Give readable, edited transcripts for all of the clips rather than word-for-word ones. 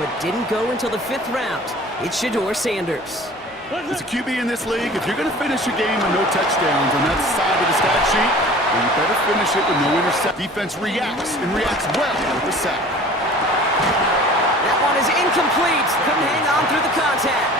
but didn't go until the 5th round. It's Shedeur Sanders. As a QB in this league, if you're going to finish a game with no touchdowns on that side of the stat sheet, then you better finish it with no intercept. Defense reacts, and reacts well with the sack. That one is incomplete. Couldn't hang on through the contact.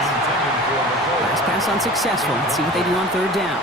Last pass unsuccessful. Let's see what they do on 3rd down.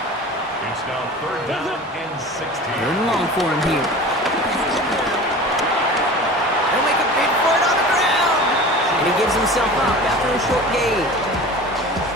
It's now 3rd down and 16. 3rd and long for him here. They'll make a big for it on the ground. And he gives himself up after a short gain.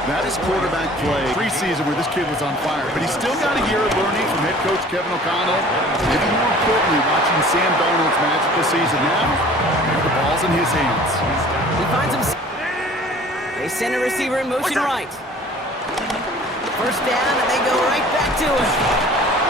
That is quarterback play. Preseason where this kid was on fire, but he's still got a year of learning from head coach Kevin O'Connell. Maybe more importantly, watching Sam Darnold's magical season now. The ball's in his hands. He finds him. They send a receiver in motion right. 1st down, and they go right back to it.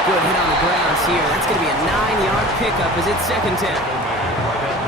Good hit on the grounds here. That's going to be a 9-yard pickup as it's 2nd down.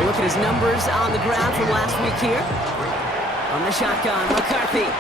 Look at his numbers on the ground from last week here. On the shotgun, McCarthy.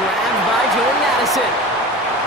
Grabbed by Jordan Addison.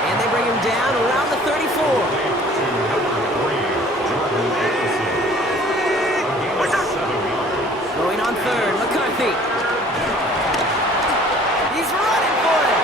And they bring him down around the 34. Going on 3rd, McCarthy. He's running for it.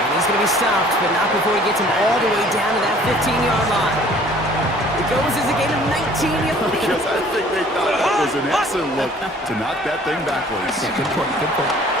And he's going to be stopped, but not before he gets him all the way down to that 15-yard line. It goes as a gain of 19 yards. Because I think they thought that was an excellent look to knock that thing backwards. Yeah, good point, good point.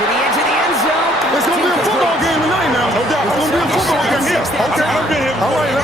To the edge of the end zone. It's going to be a football game tonight now. No doubt. It's going to be a football game here. Okay, I'm here. All right.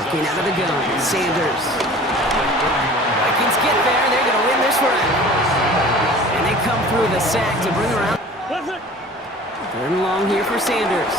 Working out of the gun, Sanders. Vikings get there. They're going to win this round. And they come through the sack to bring her out. 3rd and long here for Sanders.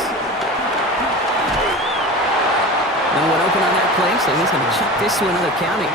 No one open on that play, so he's going to chuck this to another county.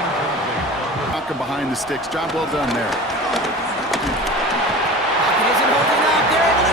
Knocking behind the sticks. Job well done there.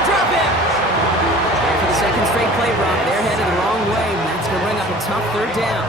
Drop him! And for the 2nd straight play, Rob, they're headed the wrong way, and that's going to bring up a tough 3rd down.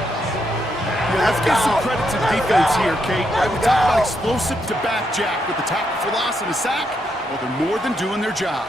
Let's give some credit to the defense here, Kate. We talk about explosive to back jack with the tackle for loss and a sack. Well, they're more than doing their job.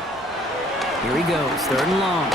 Here he goes, 3rd and long.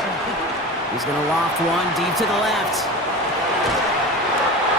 He's going to loft one deep to the left.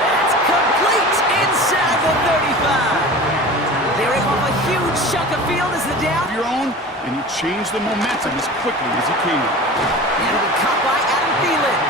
That's complete inside the 35. They rip off a huge chunk of field as the down. Your own, and you change the momentum as quickly as you can. And it'll be caught by Adam Thielen.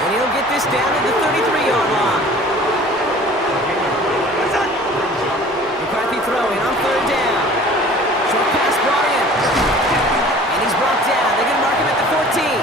And he'll get this down to the 33-yard line. McCarthy throwing on 3rd down. Short pass brought in. And he's brought down. They're going to mark him at the 14.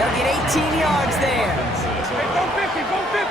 They'll get 18 yards there. Hey, go 50, go 50.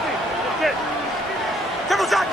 Yes. Triple shot.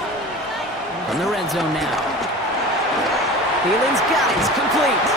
From the red zone now. Thielen's got it. It's complete.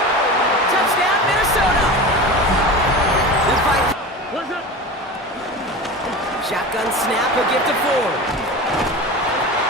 Touchdown, Minnesota. The Vikings. Shotgun snap, a gift to Ford.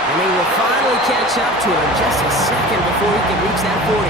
And he will finally catch up to him just a second before he can reach that 40.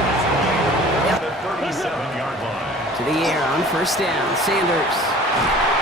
Yep. The 37-yard line. To the air on 1st down. Sanders.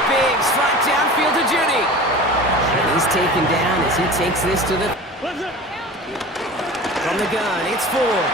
Big strike downfield to Judy. And he's taken down as he takes this to the... From the gun, it's Ford.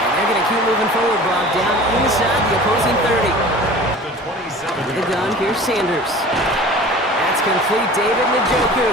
And they're going to keep moving forward, Bob, down inside the opposing 30. Into the gun, here's Sanders. That's complete, David Njoku.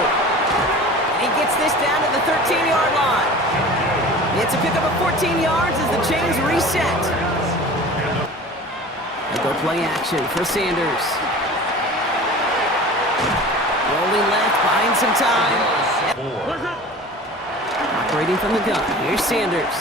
He gets this down to the 13-yard line. It's a pickup of 14 yards as the chains reset. And go play action for Sanders. Rolling left, buying some time. Operating from the gun, here's Sanders.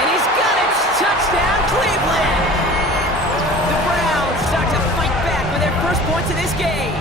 And he's got it! Touchdown, Cleveland! The Browns start to fight back with their first points of this game.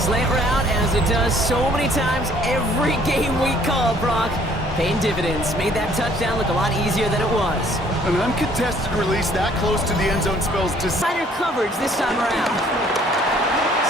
Slant route, as it does so many times every game we call, Brock. Paying dividends. Made that touchdown look a lot easier than it was. An uncontested release that close to the end zone spells Tighter coverage this time around.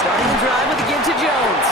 Starting the drive with a give to Jones.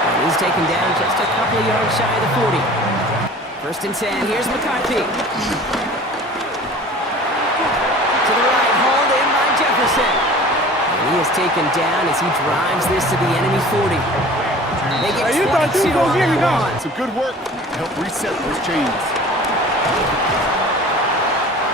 And he's taken down just a couple of yards shy of the 40. 1st and 10, here's McCarthy. To the right, hauled in by Jefferson. And he is taken down as he drives this to the enemy 40. They get 22 on that one. Some good work to help reset those chains.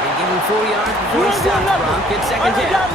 They give him 4 yards before he stops, Gronk. Good 2nd down.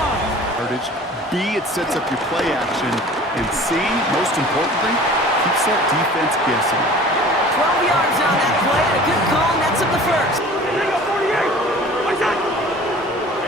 B, it sets up your play action. And C, most importantly, keeps that defense guessing. 12 yards on that play, and a good call nets up the first.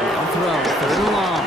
Now throw, third and long.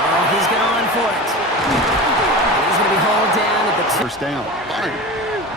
Oh, he's going to run for it. He's going to be hauled down at the first down. Fine.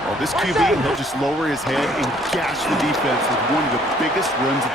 Well, this QB, he'll just lower his head and gash the defense with one of the biggest runs.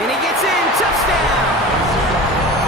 And he gets in, touchdown!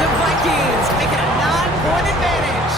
The Vikings make it a 9-point advantage.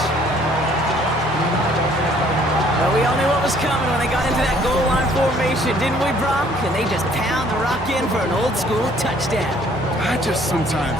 Well, we all knew what was coming when they got into that goal line formation, didn't we, Brock? And they just pound the rock in for an old school touchdown. I just sometimes...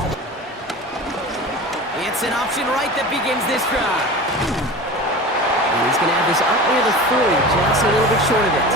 It's an option right that begins this drive. And he's going to have this up near the 40, just a little bit short of it.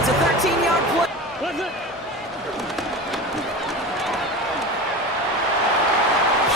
It's a 13-yard play.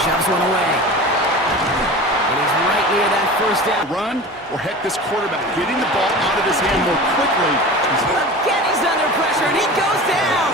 Shoves one away. And he's right near that first down. Run, or heck, this quarterback getting the ball out of his hand more quickly. Again, he's under pressure, and he goes down.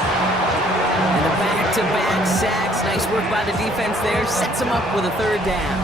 And the back-to-back sacks. Nice work by the defense there. Sets him up with a third down.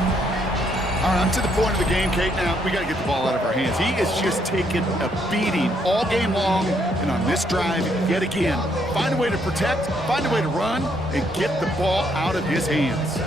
All right, I'm to the point of the game, Kate. Now, we got to get the ball out of our hands. He is just taking a beating all game long. And on this drive, yet again, find a way to protect, find a way to run, and get the ball out of his hands.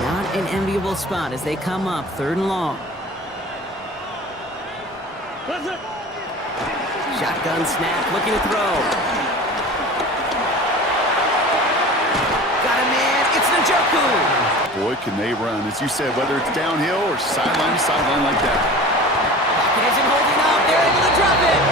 Not an enviable spot as they come up, third and long. Shotgun snap, looking to throw. Got him in, it's Njoku. Boy, can they run. As you said, whether it's downhill or sideline to sideline like that. Pocket isn't holding up, they're able to drop it.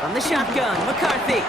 From the shotgun, McCarthy.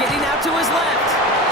Getting out to his left.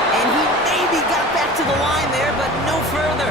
And he maybe got back to the line there, but no further.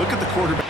Look at the quarterback.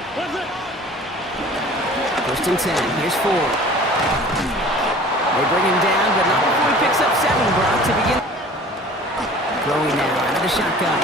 First and 10, here's 4. They bring him down, but not before he picks up 7, Brock, to begin. Throwing now out of the shotgun.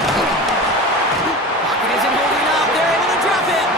Pocket isn't holding up, they're able to drop it.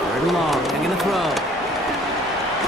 Third and long, they're going to throw.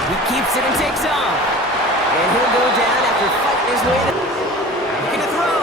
He keeps it and takes off. And he'll go down after fighting his way to... Looking to throw.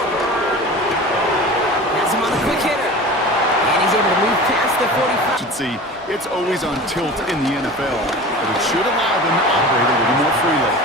Has him on a quick hitter. And he's able to move past the 45. Should see, it's always on tilt in the NFL, but it should allow them to operate a little more freely.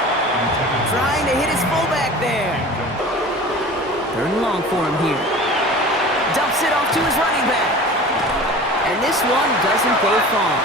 Trying to hit his fullback there. Third and long for him here. Dumps it off to his running back. And this one doesn't go far.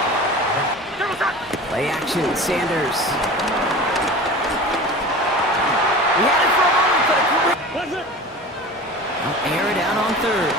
Play action, Sanders. He had it for a moment, but a quick... I'll air it out on third.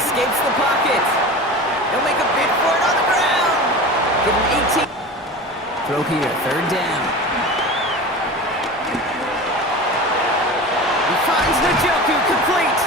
Escapes the pocket. He'll make a bid for it on the ground. Give him 18. Throw here, third down. He finds Njoku complete.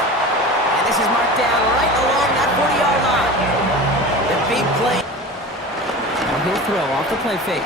And this is marked down right along that 40-yard line. The big play. Now he'll throw off the play fake.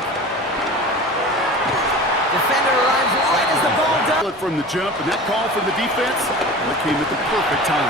Defender arrives right as the ball does. From the jump, and that call from the defense, that came at the perfect time.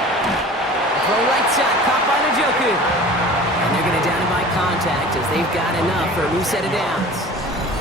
Throw right side, caught by Njoku. And they're going to down him by contact as they've got enough for a new set of downs.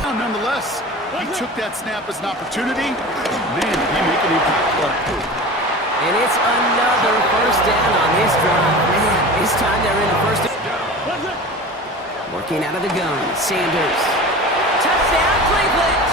Nonetheless, he took that snap as an opportunity. Man, did he make an impact play. And it's another first down on this drive. Man, this time they're in the first. Working out of the gun, Sanders. Touchdown, Cleveland!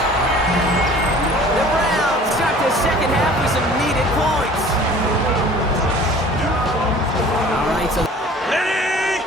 The Browns start the second half with some needed points. All right, so... Ready!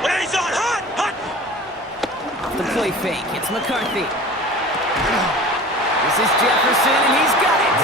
Blaze on! Hot! Hot! Off the play fake, it's McCarthy. This is Jefferson, and he's got it.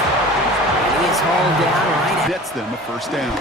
And he is hauled down right at... Gets them a first down.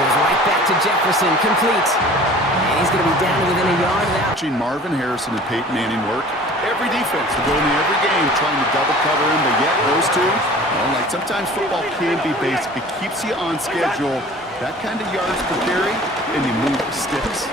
Goes right back to Jefferson, complete. And he's going to be down within a yard of that. Watching Marvin Harrison and Peyton Manning work, every defense will go into every game trying to double cover him, but yet those two, well, like sometimes football can be basic. It keeps you on schedule. That kind of yards per carry, and you move the sticks.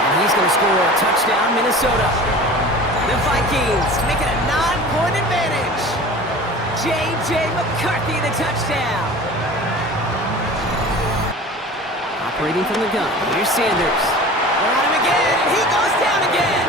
And he's going to score a touchdown, Minnesota. The Vikings make it a 9-point advantage. J.J. McCarthy, the touchdown. Operating from the gun, here's Sanders. They're on him again, and he goes down again.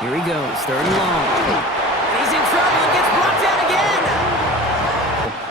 Here he goes, third and long. And he's in trouble and gets brought down again.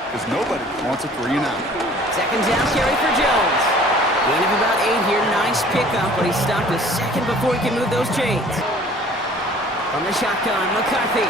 Because nobody wants a 3 and out. Second down carry for Jones. Gain of about 8 here. Nice pickup, but he stopped a second before he can move those chains. From the shotgun, McCarthy.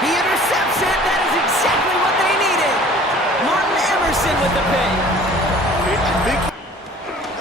He intercepts it. That is exactly what they needed. Martin Emerson with the pick. I think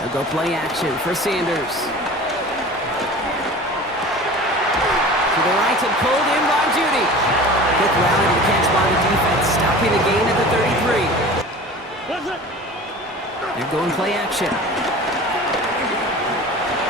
They'll go play action for Sanders. To the right and pulled in by Judy. Quick rally to the catch by the defense, stopping the gain at the 33. They're going play action.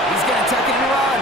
He's going to tuck it and run.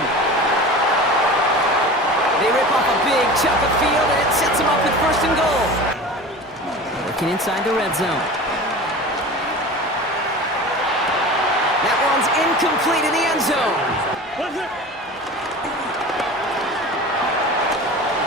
They rip off a big chunk of field, and it sets him up with first and goal. Working inside the red zone. That one's incomplete in the end zone.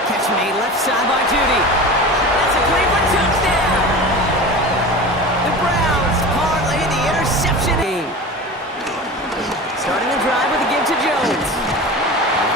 Catch made left side by Judy. That's a Cleveland touchdown. The Browns parlay the interception game. Starting the drive with a give to Jones.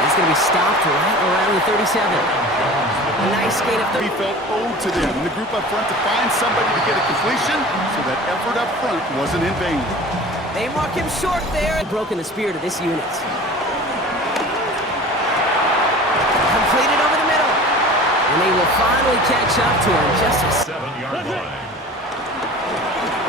He's going to be stopped right around the 37. A nice gain of 30. he felt owed to them in the group up front to find somebody to get a completion, so that effort up front wasn't in vain. They mark him short there. Broken the spirit of this unit. Completed over the middle. And they will finally catch up to him just a 7-yard line.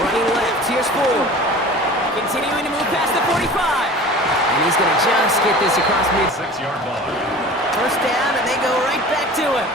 running left. Here's Ford. Continuing to move past the 45. And he's going to just get this across mid. 6-yard line. First down, and they go right back to it.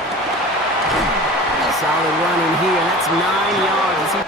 A solid run in here. That's 9 yards.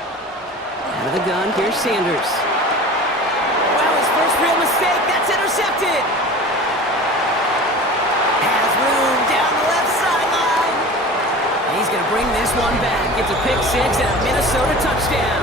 Out of the gun, here's Sanders. Well, his first real mistake. That's intercepted. Has room down the left sideline. And he's going to bring this one back. Gets a pick 6 and a Minnesota touchdown.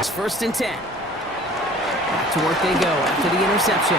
It's 1st and 10. Back to work they go after the interception.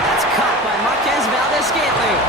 That's caught by Marquez Valdez-Scantling.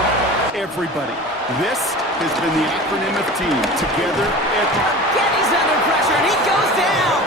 Everybody. This has been the acronym of team. Together, Again, he's under pressure, and he goes down.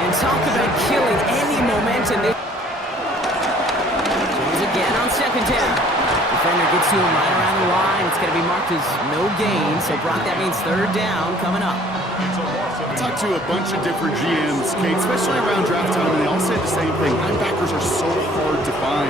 And talk about killing any momentum. Jones again on second down. Defender gets to him right around the line. It's going to be marked as no gain. So, Brock, that means third down coming up. I talked to a bunch of different GMs, Kate, especially around draft time, and they all say the same thing. Linebackers are so hard to find.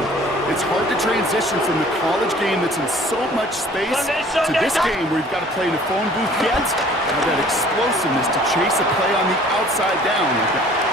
It's hard to transition from the college game that's in so much space to this game where you've got to play in a phone booth yet. Have that explosiveness to chase a play on the outside down.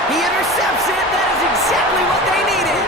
He intercepts it. That is exactly what they needed.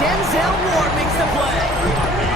Denzel Ward makes the play.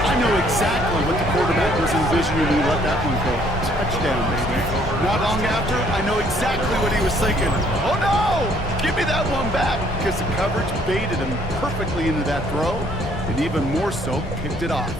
I know exactly what the quarterback was envisioning when he let that one go. Touchdown, baby. Not long after, I know exactly what he was thinking. Oh, no! Give me that one back! Because the coverage baited him perfectly into that throw, and even more so, picked it off.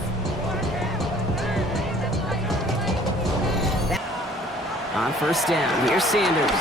On first down, here's Sanders.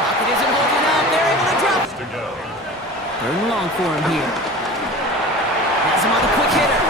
Pocket isn't holding up. They're able to drop. To go. Third and long for him here. Has him on the quick hitter.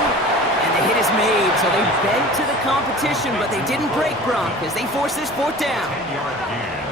And the hit is made, so they bent to the competition, but they didn't break Brock as they force this 4th down. 10-yard gain,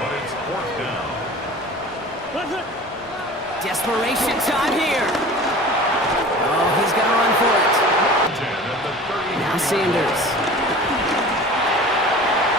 but it's 4th down. Desperation time here. Oh, he's going to run for it. 10 at the 30. Now Sanders.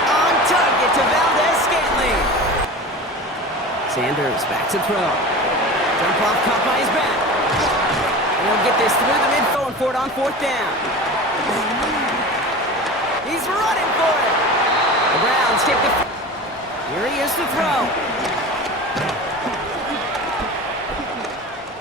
On target to Valdez-Scantling. Sanders back to throw. Jump off caught by his back. And he'll get this through the midfield and for it on 4th down. He's running for it. The Browns take the... Here he is to throw.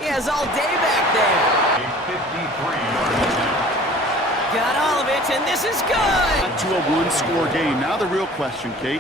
He has all day back there. A 53-yard attempt. Got all of it, and this is good. To a one-score game. Now the real question, Kate.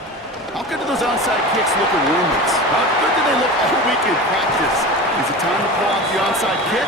How good do those onside kicks look at warm-ups? How good do they look all week in practice? Is it time to pull off the onside kick?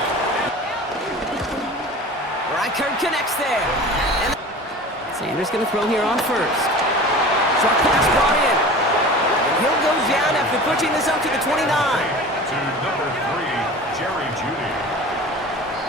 Reichert connects there. And Sanders going to throw here on first. Short pass brought in. And he'll go down after pushing this up to the 29. To number 3, Jerry Judy.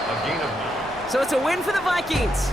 A gain of 9. So it's a win for the Vikings.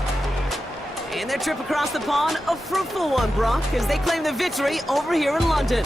And their trip across the pond, a fruitful one, Brock, as they claim the victory over here in London.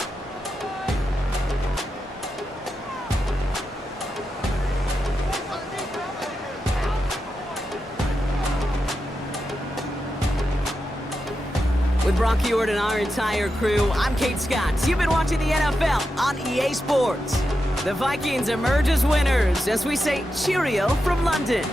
With Brock Ewart and our entire crew, I'm Kate Scott. You've been watching the NFL on EA Sports. The Vikings emerge as winners as we say cheerio from London.